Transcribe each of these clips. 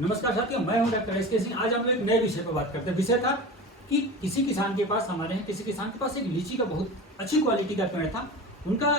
नमस्कार साथियों, मैं हूं डॉक्टर एस के सिंह। आज हम लोग एक नए विषय पर बात करते हैं। विषय था कि किसी किसान के पास किसी किसान के पास एक लीची का बहुत अच्छी क्वालिटी का पेड़ था। उनका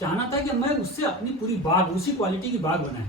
चाहना था कि मैं उससे अपनी पूरी बाग उसी क्वालिटी की बाग बनाए।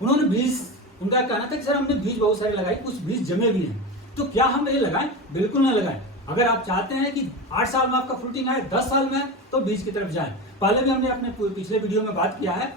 उन्होंने बीज, उनका कहना था कि सर हमने बीज बहुत सारे लगाए, कुछ बीज जमे भी हैं, तो क्या हम ये लगाएं? बिल्कुल ना लगाएं। अगर आप चाहते हैं कि 8 साल में आपका फ्रूटिंग आए, 10 साल में, तो बीज की तरफ जाएं। पहले भी हमने अपने पिछले वीडियो में बात किया है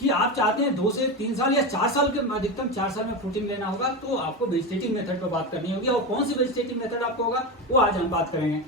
कि आप चाहते हैं 2 से 3 साल या 4 साल के अधिकतम 4 साल में फ्रूटिंग लेना होगा, तो आपको वेजिटेटिव मेथड पर बात करनी होगी। और कौन सी वेजिटेटिव मेथड आपको होगा वो आज हम बात करेंगे।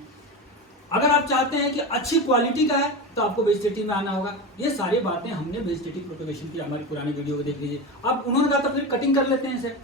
अगर आप चाहते हैं कि अच्छी क्वालिटी का है तो आपको वेजिटेटिव में आना होगा। ये सारी बातें हमने वेजिटेटिव प्रोपेगेशन की हमारी पुरानी वीडियो को देख लीजिए। अब उन्होंने कहा था फिर कटिंग कर लेते हैं इसे।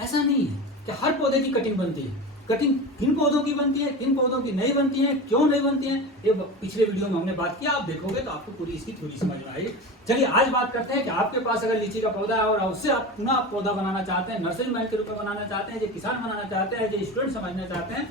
ऐसा नहीं है कि हर पौधे की कटिंग बनती है। कटिंग किन पौधों की बनती है, किन पौधों की नहीं बनती है, क्यों नहीं बनती है, ये पिछले वीडियो में हमने बात किया। आप देखोगे तो आपको पूरी इसकी थ्योरी समझ में आएगी। चलिए आज बात करते हैं कि आपके पास अगर लीची का पौधा है और उससे आप पुनः पौधा बनाना चाहते हैं, नर्सरी मैन के रूप में बनाना चाहते हैं, जो किसान बनाना चाहते हैं, जो स्टूडेंट समझना चाहते हैं,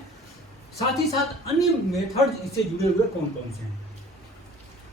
साथ ही साथ अन्य मेथड इससे जुड़े हुए कौन कौन से हैं।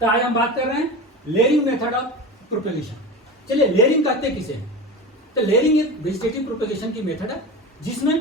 तो आज हम बात कर रहे हैं लेयरिंग मेथड ऑफ प्रोपेगेशन। चलिए लेयरिंग कहते हैं किसे? तो लेयरिंग एक वेजिटेटिव प्रोपेगेशन की मेथड है जिसमें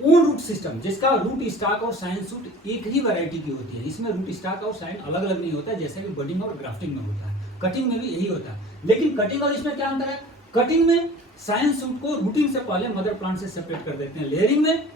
ओन रूट सिस्टम, जिसका रूट स्टॉक और साइन सूट एक ही वैरायटी की होती है। इसमें रूट स्टॉक और साइन अलग अलग नहीं होता है, जैसे कि बडिंग और ग्राफ्टिंग में होता है। कटिंग में भी यही होता है, लेकिन कटिंग और इसमें क्या अंतर है? कटिंग में साइन सूट को रूटिंग से पहले मदर प्लांट से सेपरेट कर देते हैं। लेयरिंग में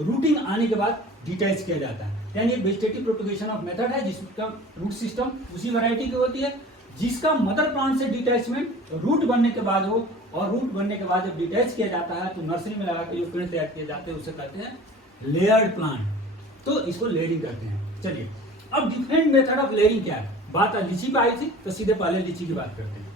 रूटिंग आने के बाद डिटैच किया जाता है। यानी वेजिटेटिव प्रोपेगेशन ऑफ मेथड है जिसका रूट सिस्टम उसी वैरायटी की होती है, जिसका मदर प्लांट से डिटैचमेंट रूट बनने के बाद हो, और रूट बनने के बाद जब डिटैच किया जाता है तो नर्सरी में लगा के जो पेड़ तैयार किए जाते हैं उसे कहते हैं लेयर्ड प्लांट। तो इसको लेयरिंग करते हैं। चलिए अब डिफरेंट मेथड ऑफ लेयरिंग क्या है। बात लीची पे आई थी तो सीधे पहले लीची की बात करते हैं।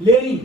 लेयरिंग,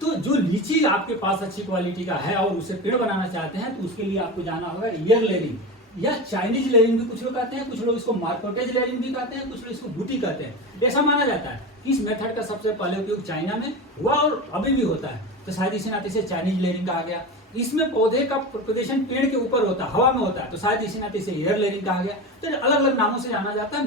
तो जो लीची आपके पास अच्छी क्वालिटी का है और उसे पेड़ बनाना चाहते हैं तो उसके लिए आपको जाना होगा ईयर लेयरिंग, या चाइनीज लेयरिंग भी कुछ लोग कहते हैं, कुछ लोग इसको मार्कोटेज लेयरिंग भी कहते हैं, कुछ लोग इसको बूटी कहते हैं। ऐसा माना जाता है कि इस मेथड का सबसे पहले उपयोग चाइना में हुआ और अभी भी होता है, तो शायद इसी नाते से चाइनीज लेयरिंग कहा गया। इसमें पौधे का प्रोपेगेशन पेड़ के ऊपर होता है, हवा में होता है, तो शायद इसी नाते से एयर लेयरिंग कहा गया। तो अलग अलग नामों से जाना जाता है,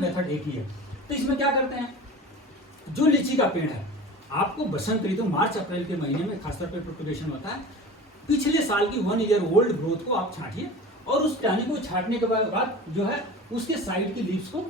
मेथड एक ही है। तो इसमें क्या करते हैं, जो लीची का पेड़ है आपको बसंत ऋतु मार्च अप्रैल के महीने में खासतौर पर प्रोपेगेशन होता है। पिछले साल की 1 ईयर ओल्ड ग्रोथ को आप छांटिए और उस टहनी को छांटने के बाद जो है उसके साइड की लीव्स को,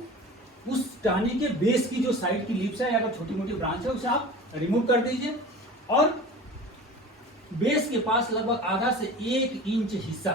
उस टहनी के बेस की जो साइड की लीव्स है या अगर छोटी मोटी ब्रांच है उसे आप रिमूव कर दीजिए, और बेस के पास लगभग आधा से 1 इंच हिस्सा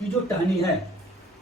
की जो टहनी है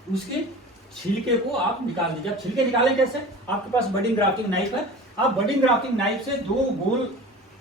उसके छिलके को आप निकाल दीजिए। अब छिलके निकालें कैसे? आपके पास बडिंग ग्राफ्टिंग नाइफ है, आप बडिंग ग्राफ्टिंग नाइफ से 2 गोल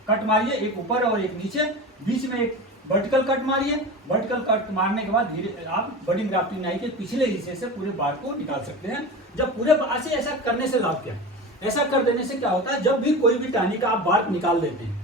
कट मारिए, एक ऊपर और एक नीचे, बीच में एक वर्टिकल कट मारिए। वर्टिकल कट मारने के बाद धीरे आप बडिंग ग्राफ्टिंग नाइफ के पिछले हिस्से से पूरे बार को निकाल सकते हैं। जब पूरे बार से ऐसा करने से लाभ क्या? ऐसा कर देने से क्या होता है, जब भी कोई भी टहनी का आप बार्क निकाल देते हैं,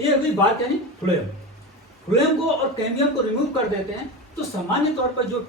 ये भी बार्क यानी फ्लोएम को और कैम्बियम को रिमूव कर देते हैं, तो सामान्य तौर पर जो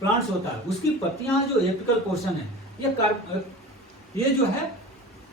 प्लांट्स होता है उसकी पत्तियां जो एपिकल पोर्शन है ये जो है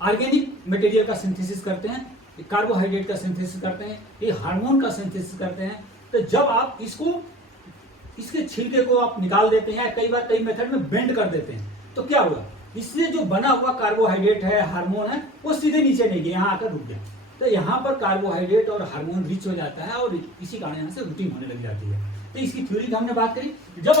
ऑर्गेनिक मटेरियल का सिंथेसिस करते हैं, कार्बोहाइड्रेट का सिंथेसिस करते हैं, ये हार्मोन का सिंथेसिस करते हैं। तो जब आप इसके छिलके को आप निकाल देते हैं, कई बार कई मेथड में बेंड कर देते हैं, तो क्या हुआ, इससे जो बना हुआ कार्बोहाइड्रेट है, हार्मोन है, वो सीधे नीचे नहीं गया, यहाँ आकर रुक गया। तो यहाँ पर कार्बोहाइड्रेट और हार्मोन रिच हो जाता है और इसी कारण यहाँ से रूटिंग होने लग जाती है। तो इसकी थ्योरी की हमने बात करी। जब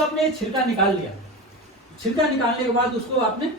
आपने छिलका निकाल लिया, छिलका निकालने के बाद उसको आपने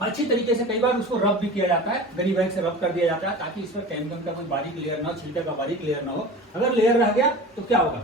अच्छी तरीके से, कई बार उसको रब भी किया जाता है, गरी बैग से रब कर दिया जाता है ताकि इसमें कैम्बियम का कोई बारीक लेयर ना हो, छिलके का बारीक लेयर ना हो। अगर लेयर रह गया तो क्या होगा,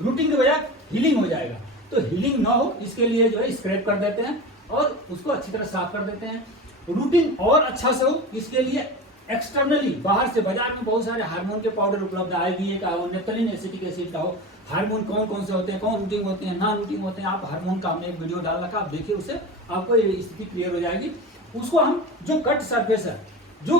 रूटिंग की बजाय हीलिंग हो जाएगा। तो हीलिंग ना हो इसके लिए जो है स्क्रैप कर देते हैं और उसको अच्छी तरह साफ कर देते हैं। रूटिंग और अच्छा से हो इसके लिए एक्सटर्नली बाहर से बाजार में बहुत सारे हार्मोन के पाउडर उपलब्ध है, IBA का हो, नेप्थलीन एसिटिक एसिड का हो। हार्मोन कौन कौन से होते हैं, कौन रूटिंग होते हैं, नॉन रूटिंग होते हैं, आप हार्मोन का हमने एक वीडियो डाल रखा, आप देखिए, उससे आपको ये स्थिति क्लियर हो जाएगी। उसको हम जो कट सरफेस है, जो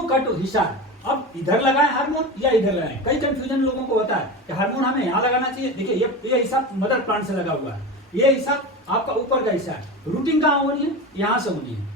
कट हिस्सा है, अब इधर लगाएं हार्मोन या इधर लगाएं। कई कंफ्यूजन लोगों को होता है कि हार्मोन हमें यहाँ लगाना चाहिए। देखिए ये हिस्सा मदर प्लांट से लगा हुआ है, ये हिस्सा आपका ऊपर का हिस्सा है। रूटिंग कहाँ होनी है? यहाँ से होनी है।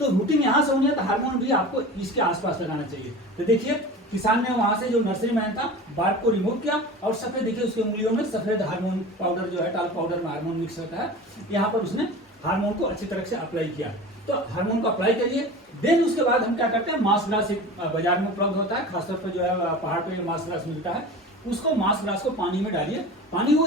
तो रूटिंग यहाँ से होनी है तो हार्मोन भी आपको इसके आसपास लगाना चाहिए। तो देखिए किसान ने वहां से जो नर्सरी मैन था बार्क को रिमूव किया और सफेद, देखिए उसके उंगलियों में सफेद हार्मोन पाउडर जो है, टाल्क पाउडर में हार्मोन मिक्स होता है, यहाँ पर उसने हार्मोन को अच्छी तरह से अप्लाई किया। तो हार्मोन को अप्लाई करिए, देन उसके बाद हम क्या करते हैं, मास ग्रास बाजार में उपलब्ध होता है, खासतौर पर जो है पहाड़ पे मास ग्रास मिलता है, उसको मास ग्रास को पानी में डालिए, पानी वो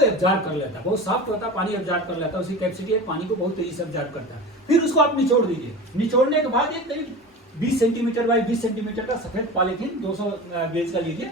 एब्जॉर्ब कर लेता है, बहुत सॉफ्ट होता है, पानी एब्जॉर्ब कर लेता है, उसकी कैपेसिटी है, पानी को बहुत तेजी से एब्जॉर्ब करता है। फिर उसको आप निचोड़ दीजिए, निचोड़ने के बाद एक करीब 20 सेंटीमीटर बाई 20 सेंटीमीटर का सफेद पॉलीथीन 200 गेज का लीजिए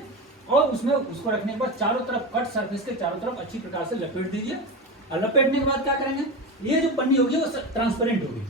और उसमें उसको रखने के बाद चारों तरफ कट सरफेस के चारों तरफ अच्छी प्रकार से लपेट दीजिए। और लपेटने के बाद क्या करेंगे, ये जो पन्नी होगी वो ट्रांसपेरेंट होगी।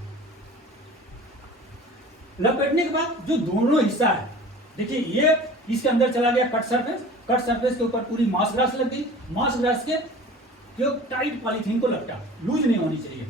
लपेटने के बाद जो दोनों हिस्सा है, देखिए ये इसके अंदर चला गया कट सरफेस के ऊपर पूरी मास ग्रास लग गई, मास ग्रास के जो टाइट पॉलीथीन को लपटा, लूज नहीं होनी चाहिए।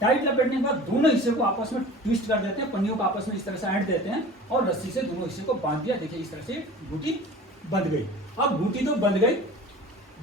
टाइट लपेटने के बाद दोनों हिस्से को आपस में ट्विस्ट कर देते हैं, पन्नियों को आपस में इस तरह से ऐंठ देते हैं और रस्सी से दोनों हिस्से को बांध दिया। देखिए इस तरह से घूटी बंध गई। अब घूटी तो बंध गई,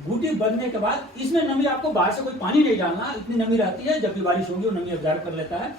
घूटी बंधने के बाद इसमें नमी, आपको बाहर से कोई पानी नहीं डालना, इतनी नमी रहती है, जब भी बारिश होगी वो नमी अब्जॉर्ब कर लेता है।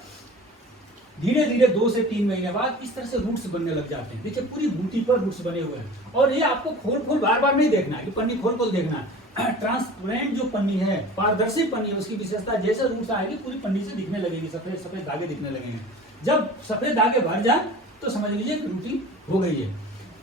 धीरे धीरे 2 से 3 महीने बाद इस तरह से रूट्स बनने लग जाते हैं। देखिए पूरी बूटी पर रूट्स बने हुए हैं और ये आपको खोल बार बार नहीं देखना है कि पन्नी खोल देखना है। ट्रांसपेरेंट जो पन्नी है, पारदर्शी पन्नी है, उसकी विशेषता जैसे रूट्स आएगी पूरी पन्नी से दिखने लगेगी, सफेद सफेद धागे दिखने लगेंगे। जब सफेद धागे भर जाए तो समझ लीजिए कि रूटिंग हो गई है।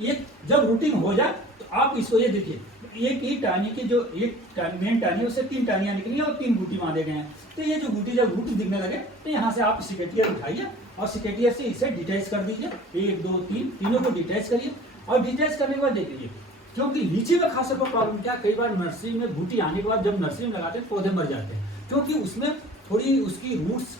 ये जब रूटिंग हो जाए तो आप इसको ये देखिए, एक ही टानी की जो एक मेन टानी है उससे 3 टानियां निकली और 3 बूटी बांधे गए हैं। तो ये जो बूटी जब रूट दिखने लगे तो यहाँ से आप सिकेटियर उठाइए और सिकेटियर से इसे डिटैच कर दीजिए। 1 2 3 तीनों को डिटैच करिए और डिटैच करने के बाद देखिए, क्योंकि लीची में खास तौर पर प्रॉब्लम क्या, कई बार नर्सरी में बूटी आने के बाद जब नर्सरी में लगाते हैं पौधे मर जाते हैं, क्योंकि उसमें थोड़ी उसकी रूट्स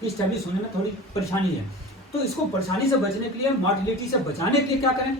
की स्टैब्लिश होने में थोड़ी परेशानी है। तो इसको परेशानी से बचने के लिए, मॉर्टिलिटी से बचाने के लिए क्या करें,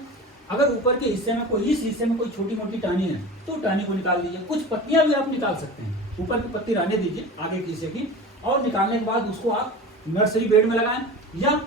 अगर ऊपर के हिस्से में कोई, इस हिस्से में कोई छोटी मोटी टानी है तो टानी को निकाल दीजिए। कुछ पत्तियां भी आप निकाल सकते हैं, ऊपर की पत्ती रहने दीजिए आगे के हिस्से की, और निकालने के बाद उसको आप नर्सरी बेड में लगाएं या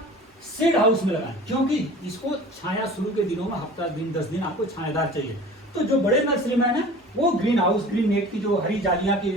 शेड हाउस में लगाएं, क्योंकि इसको छाया शुरू के दिनों में हफ्ता दिन 10 दिन आपको छायादार चाहिए। तो जो बड़े नर्सरी मैन है वो ग्रीन हाउस, ग्रीन नेट की जो हरी जालियां की,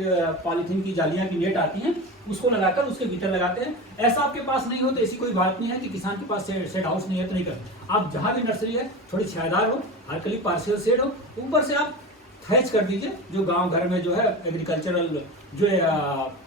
पॉलीथीन की जालियां की नेट आती हैं उसको लगाकर उसके भीतर लगाते हैं। ऐसा आपके पास नहीं हो तो ऐसी कोई बात नहीं है कि किसान के पास शेड हाउस नहीं है तो नहीं कर, आप जहां भी नर्सरी है थोड़ी छायादार हो, हल्की पार्शियल शेड हो, ऊपर से आप थैच कर दीजिए। जो गांव घर में जो है एग्रीकल्चरल जो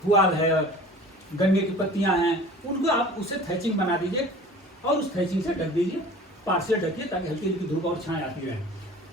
पुआल है, गन्ने की पत्तियां हैं, उनको आप उससे थैचिंग बना दीजिए और उस थैचिंग से ढक दीजिए, पार्शियल ढकिए ताकि हल्की हल्की धूप और छाया आती रहे।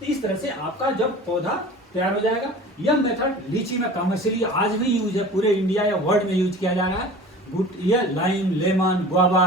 तो इस तरह से आपका जब पौधा तैयार हो जाएगा, यह मेथड लीची में कमर्शियली आज भी यूज है, पूरे इंडिया या वर्ल्ड में यूज किया जा रहा है। ये लाइम, लेमन, गुआवा,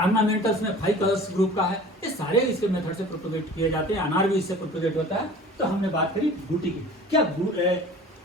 ऑर्नामेंटल्स में 5 कलर्स ग्रुप का है, ये सारे इसके मेथड से प्रोपेगेट किए जाते हैं। अनार भी इससे प्रोपेगेट होता है। तो हमने बात करी बूटी की, क्या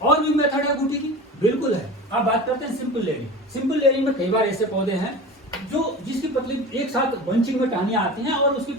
और भी मेथड है बूटी की? बिल्कुल है। अब बात करते हैं सिंपल लेयरिंग। सिंपल लेयरिंग में कई बार ऐसे पौधे हैं जो जिसकी पतली एक साथ बंचिंग में टहनियां आती हैं और उसकी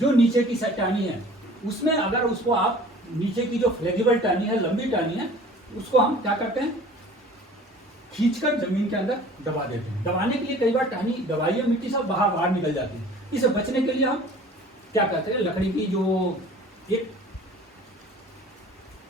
जो नीचे की टहनी है उसमें अगर उसको आप नीचे की जो फ्लेक्सिबल टहनी है, लंबी टहनी है, उसको हम क्या करते हैं, खींचकर जमीन के अंदर दबा देते हैं। दबाने के लिए कई बार टहनी दबाई मिट्टी सब बाहर निकल जाती है। इसे बचने के लिए हम क्या करते हैं, लकड़ी की जो एक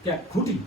क्या खूटी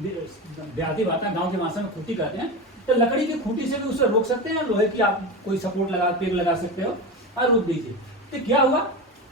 देहाती बात है, गांव के भाषा में खूटी कहते हैं, तो लकड़ी की खूटी से भी उसे रोक सकते हैं। लोहे की आप कोई सपोर्ट लगा, पेग लगा सकते हो और रोक दीजिए। तो क्या हुआ,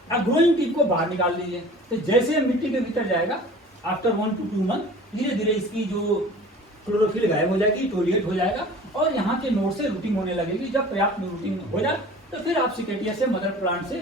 अब ग्रोइंग टिप को बाहर निकाल लीजिए। तो जैसे मिट्टी के भीतर जाएगा, आफ्टर 1 to 2 मंथ धीरे धीरे इसकी जो क्लोरोफिल गायब हो जाएगी, टोलिएट हो जाएगा और यहाँ के नोड से रूटिंग होने लगेगी। जब पर्याप्त रूटिंग हो जाए तो फिर आप सिकेटिया से मदर प्लांट से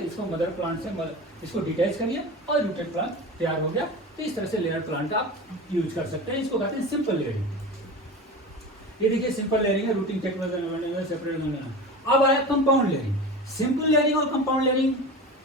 इसको डिटैच करिए और रूटेड प्लांट तैयार हो गया। तो इस तरह से लेयर प्लांट का आप यूज कर सकते हैं। इसको कहते हैं सिंपल लेयरिंग। ये देखिए सिंपल लेयरिंग है, रूटिंग टेक्नोलॉजी सेपरेट। अब आया कंपाउंड लेयरिंग। सिंपल लेयरिंग और कंपाउंड लेयरिंग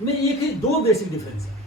में एक ही 2 बेसिक डिफरेंस है।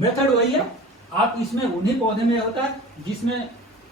मेथड वही है, आप इसमें उन्हीं पौधे में होता है जिसमें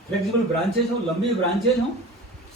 फ्लेक्सिबल ब्रांचेज हो, लंबी ब्रांचेज हो,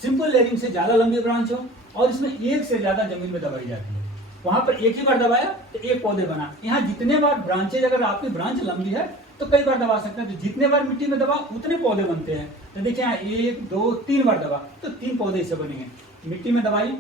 सिंपल लेयरिंग से ज्यादा लंबी ब्रांच हो और इसमें एक से ज्यादा जमीन में दबाई जाती है। वहां पर एक ही बार दबाया तो एक पौधे बना। यहाँ जितने बार ब्रांचेज, अगर आपकी ब्रांच लंबी है तो कई बार दबा सकते हैं, तो जितने बार मिट्टी में दबा उतने पौधे बनते हैं। तो देखिए यहाँ 1 2 3 बार दबा तो 3 पौधे इससे बनेंगे। मिट्टी में दबाई,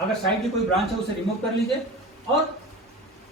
अगर साइड की कोई ब्रांच है उसे रिमूव कर लीजिए और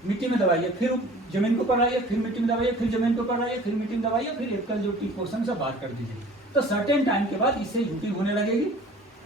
मिट्टी में दबाइए, फिर जमीन को पकड़ाइए, फिर मिट्टी में दबाइए, फिर जमीन को पकड़ाइए, फिर मिट्टी में दबाइए, फिर एक जो टी पोर्शन से बाहर कर दीजिए। तो सर्टेन टाइम के बाद इससे रूटिंग होने लगेगी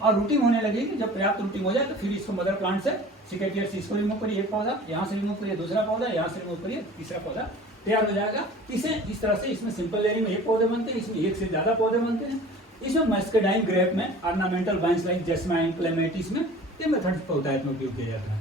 और रूटिंग होने लगेगी। जब पर्याप्त रूटिंग हो जाए तो फिर इसको मदर प्लांट से सिकेटियर से इसको रिमूव करिए, एक पौधा यहाँ से रिमूव करिए, दूसरा पौधा यहाँ से रिमूव करिए, तीसरा पौधा तैयार हो जाएगा। इसे इस तरह से इसमें सिंपल लेयरिंग में 1 पौधे बनते हैं, इसमें 1 से ज्यादा पौधे बनते हैं। इसमें मस्कडाइन ग्रेप में, ऑर्नामेंटल वाइन्स लाइक जैस्माइन, क्लेमेटिस में ये मेथड पौधायत में उपयोग किया जाता है।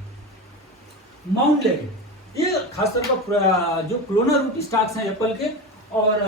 माउंट लेयरिंग, ये खासतौर पर जो क्लोनर रूट स्टॉक्स हैं एप्पल के और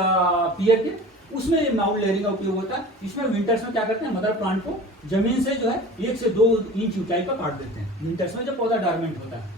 पियर के, उसमें ये माउंट लेयरिंग का उपयोग होता है। इसमें विंटर्स में क्या करते हैं, मदर प्लांट को जमीन से जो है 1 से 2 इंच ऊंचाई पर काट देते हैं विंटर्स में, जब पौधा डॉर्मेंट होता है।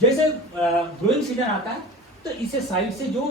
जैसे ग्रोइंग सीजन आता है तो इसे साइड से जो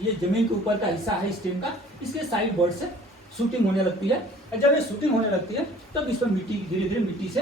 ये जमीन के ऊपर का हिस्सा है स्टेम का, इसके साइड बर्ड से शूटिंग होने लगती है। और जब ये शूटिंग होने लगती है तब इस पर मिट्टी धीरे धीरे मिट्टी से,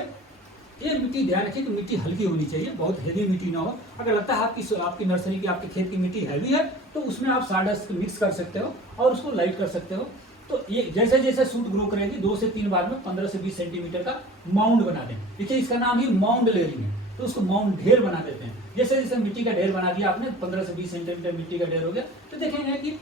ये मिट्टी ध्यान रखिए कि मिट्टी हल्की होनी चाहिए, बहुत हेवी मिट्टी ना हो। अगर लगता है आपकी नर्सरी की, आपके खेत की मिट्टी हैवी है तो उसमें आप साडस्ट मिक्स कर सकते हो और उसको लाइट कर सकते हो। तो ये जैसे जैसे सूट ग्रो करेगी 2 से 3 बार में 15 से 20 सेंटीमीटर का माउंड बना दें। देखिए इसका नाम ही माउंड लेयरिंग है, तो उसको माउंड ढेर बना देते हैं। जैसे जैसे मिट्टी का ढेर बना दिया आपने, 15 से 20 सेंटीमीटर मिट्टी का ढेर हो गया, तो देखेंगे कि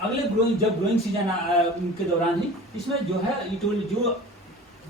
अगले ग्रोइंग सीजन के दौरान ही इसमें जो है जो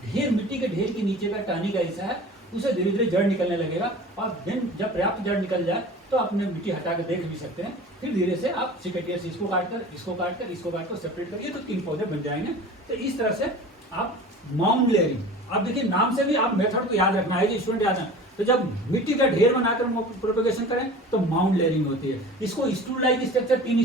ढेर, मिट्टी के ढेर के नीचे का टहनी का हिस्सा है उसे धीरे धीरे जड़ निकलने लगेगा। और जब पर्याप्त जड़ निकल जाए तो अपने मिट्टी हटा कर देख भी सकते हैं। फिर धीरे से आप सिकटिया से इसको काट कर सेपरेट करिए तो 3 पौधे बन जाएंगे। तो इस तरह से आप माउंड लेयरिंग, आप देखिए नाम से भी आप मेथड को याद रखना है, स्टूडेंट याद है। तो जब मिट्टी का ढेर बनाकर प्रोपेगेशन करें तो माउंड लेयरिंग होती है। इसको stool like structure 3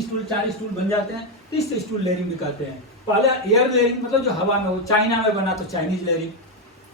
stool 4 stool बन जाते हैं तो इस स्टूल लेयरिंग भी कहते हैं। पहले एयर लेयरिंग मतलब जो हवा में हो, चाइना में बना तो चाइनीज लेयरिंग।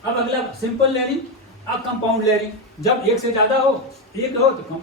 अब अगला सिंपल लेयरिंग, अब कंपाउंड लेयरिंग। जब एक से ज्यादा हो, एक हो तो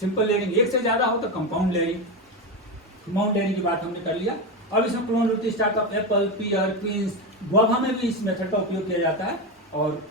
सिंपल लेयरिंग, एक से ज्यादा हो तो कंपाउंड लेयरिंग। माउंट लेयरिंग की बात हमने कर लिया। अब इसमें clone root start of apple, pear, quince, guava में भी इस मेथड का उपयोग किया जाता है। और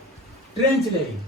ट्रेंच लेयरिंग,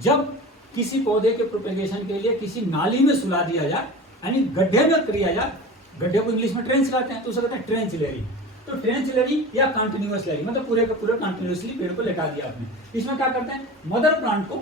जब किसी पौधे के प्रोपेगेशन के लिए किसी नाली में सुला दिया जाए, यानी गड्ढे में किया जाए, गड्ढे को इंग्लिश में ट्रेंच कहते हैं, तो उसे कहते हैं ट्रेंच लेयरिंग। तो ट्रेंच लेयरिंग या कंटिन्यूअस लेयरिंग मतलब पूरे का पूरे कंटिन्यूअसली पेड़ को लेटा दिया आपने। इसमें क्या करते हैं, मदर प्लांट को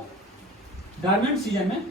डॉर्मेंट सीजन में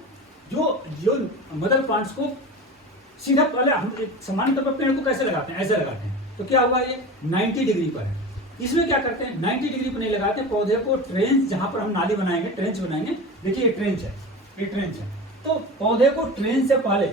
जो मदर प्लांट्स को सीधा, पहले हम सामान्य तौर पर पेड़ को कैसे लगाते हैं, ऐसे लगाते हैं। तो क्या हुआ, ये 90 डिग्री पर है। इसमें क्या करते हैं, 90 डिग्री पर नहीं लगाते, पौधे को ट्रेंच, जहां पर हम नाली बनाएंगे, ट्रेंच बनाएंगे, देखिए ये ट्रेंच है, ये ट्रेंच है। तो पौधे को ट्रेंच से पहले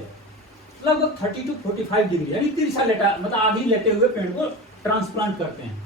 लगभग 30 to 45 डिग्री यानी तिरछा लेटा, मतलब आगे लेटे हुए पेड़ को ट्रांसप्लांट करते हैं।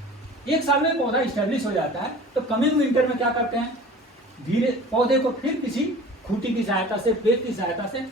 1 साल में पौधा स्टेब्लिश हो जाता है तो कमिंग विंटर में क्या करते हैं, धीरे पौधे को फिर किसी खूंटी की सहायता से, पेड़ की सहायता से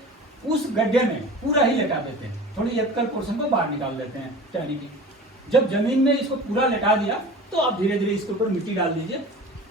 उस गड्ढे में पूरा ही लेटा देते हैं, थोड़ी एपिकल पोर्शन को बाहर निकाल देते हैं टहनी की। जब जमीन में इसको पूरा लेटा दिया तो आप धीरे धीरे इसके ऊपर मिट्टी डाल दीजिए,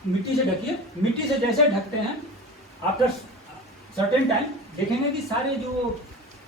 मिट्टी से ढकिए। मिट्टी से जैसे ढकते हैं, आफ्टर सर्टेन टाइम देखेंगे कि सारे जो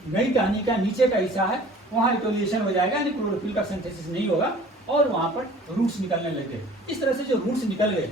नई टहनी का नीचे का हिस्सा है वहां इटोलिएशन हो जाएगा, यानी क्लोरोफिल का सिंथेसिस नहीं होगा और वहां पर रूट्स निकलने लगे। इस तरह से जो रूट्स निकल गए,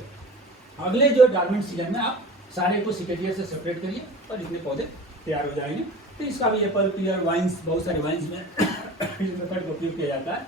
अगले जो डॉर्मेंट सीजन में आप सारे को सिकेटिया से सेपरेट करिए और इतने पौधे तैयार हो जाएंगे। तो इसका भी एप्पल, पीयर, वाइन्स, बहुत सारे वाइन्स में इस मेथड का उपयोग किया जाता है।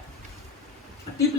टिप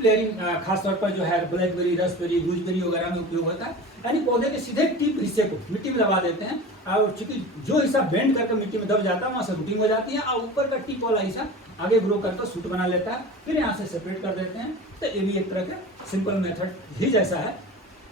लेयरिंग खासतौर पर जो है ब्लैकबेरी, रसबेरी, गूजबेरी वगैरह में उपयोग होता है, यानी पौधे के सीधे टिप हिस्से को मिट्टी में दबा देते हैं और चूंकि जो हिस्सा बेंड करके मिट्टी में दब जाता है वहां से रूटिंग हो जाती है और ऊपर का टिप वाला हिस्सा आगे ग्रो करके सूट बना लेता है, फिर यहाँ से सेपरेट कर देते हैं। तो ये भी एक तरह का सिंपल मेथड ही जैसा है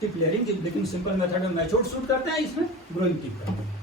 टिप लेयरिंग, लेकिन सिंपल मेथड में मैच्योर्ड सूट करते हैं, इसमें ग्रोइंग टिप करते हैं।